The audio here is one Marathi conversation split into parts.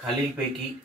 खालीलपैकी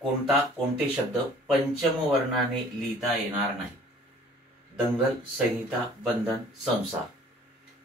कोणते शब्द पंचम वर्णाने लिहिता येणार नाही? दंगल, संहिता, बंधन, संसार.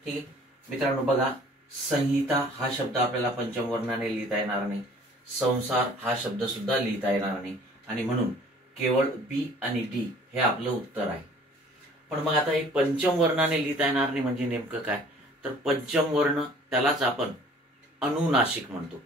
ठीक आहे मित्रांनो, बघा, संहिता हा शब्द आपल्याला पंचम वर्णाने लिहिता येणार नाही. संसार हा शब्द सुद्धा लिहिता येणार नाही आणि म्हणून केवळ बी आणि डी हे आपलं उत्तर आहे. पण मग आता हे पंचम वर्णाने लिहिता येणार नाही म्हणजे नेमकं काय? तर पंचम वर्ण त्यालाच आपण अनुनासिक म्हणतो.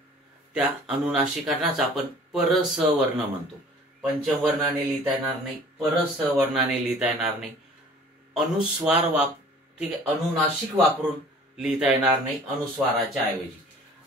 त्या अनुनासिकांनाच आपण परसवर्ण म्हणतो. पंचम वर्णाने लिहिता येणार नाही, परसवर्णाने लिहिता येणार नाही, अनुस्वार ठीक आहे, अनुनासिक वापरून लिहिता येणार नाही अनुस्वाराच्या ऐवजी.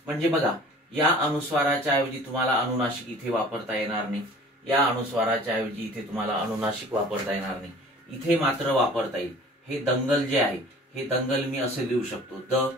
म्हणजे बघा, या अनुस्वाराच्या ऐवजी तुम्हाला अनुनासिक इथे वापरता येणार नाही, या अनुस्वाराच्या ऐवजी इथे तुम्हाला अनुनासिक वापरता येणार नाही. इथे मात्र वापरता येईल. हे दंगल जे आहे हे दंगल मी असं लिहू शकतो द,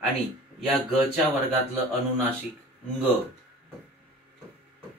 आणि या गच्या वर्गातलं अनुनासिक ग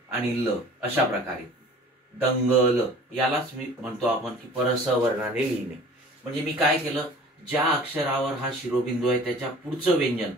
आणि ल अशा प्रकारे दंगल, यालाच मी म्हणतो आपण की परसवर्णाने लिहिणे. म्हणजे मी काय केलं, ज्या अक्षरावर हा शिरोबिंदू आहे त्याच्या पुढचं व्यंजन,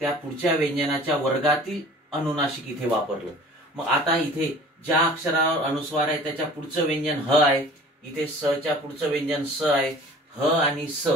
त्या पुढच्या व्यंजनाच्या वर्गातील अनुनासिक इथे वापरलं. मग आता इथे ज्या अक्षरावर अनुस्वार आहे त्याच्या पुढचं व्यंजन ह आहे, इथे स च्या पुढचं व्यंजन स आहे. ह आणि स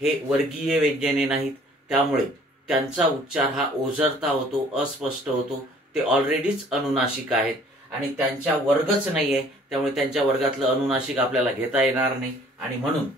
हे वर्गीय व्यंजने नाहीत, त्यामुळे त्यांचा उच्चार हा ओझरता होतो, अस्पष्ट होतो. ते ऑलरेडीच अनुनासिक आहेत आणि त्यांच्या वर्गच नाहीये, त्यामुळे त्यांच्या वर्गातलं अनुनासिक आपल्याला घेता येणार नाही. आणि म्हणून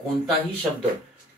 कोणताही शब्द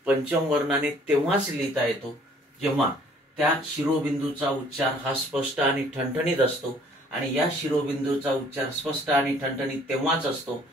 पंचम वर्णाने तेव्हाच लिहिता येतो जेव्हा त्या शिरोबिंदूचा उच्चार हा स्पष्ट आणि ठणठणीत असतो. आणि या शिरोबिंदूचा उच्चार स्पष्ट आणि ठणठणीत तेव्हाच असतो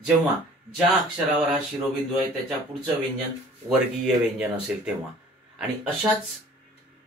जेव्हा ज्या अक्षरावर हा शिरोबिंदू आहे त्याच्या पुढचं व्यंजन वर्गीय व्यंजन असेल तेव्हा. आणि अशाच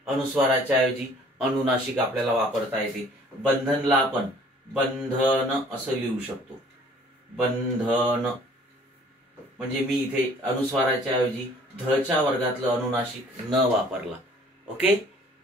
अनुस्वाराच्या ऐवजी अनुनासिक आपल्याला वापरता येते. बंधनला आपण बंधन असं लिहू शकतो, बंधन. म्हणजे मी इथे अनुस्वाराच्या ऐवजी धच्या वर्गातलं अनुनासिक न वापरला. Okay,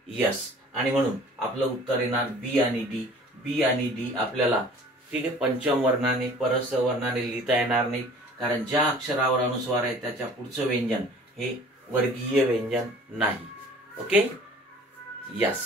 yes. आणि म्हणून आपलं उत्तर येणार बी आणि डी. बी आणि डी आपल्याला ठीक आहे पंचम वर्णाने परसवर्णाने लिहिता येणार नाही, कारण ज्या अक्षरावर अनुस्वार आहे त्याच्या पुढचं व्यंजन हे वर्गीय व्यंजन नाही. Okay, yes.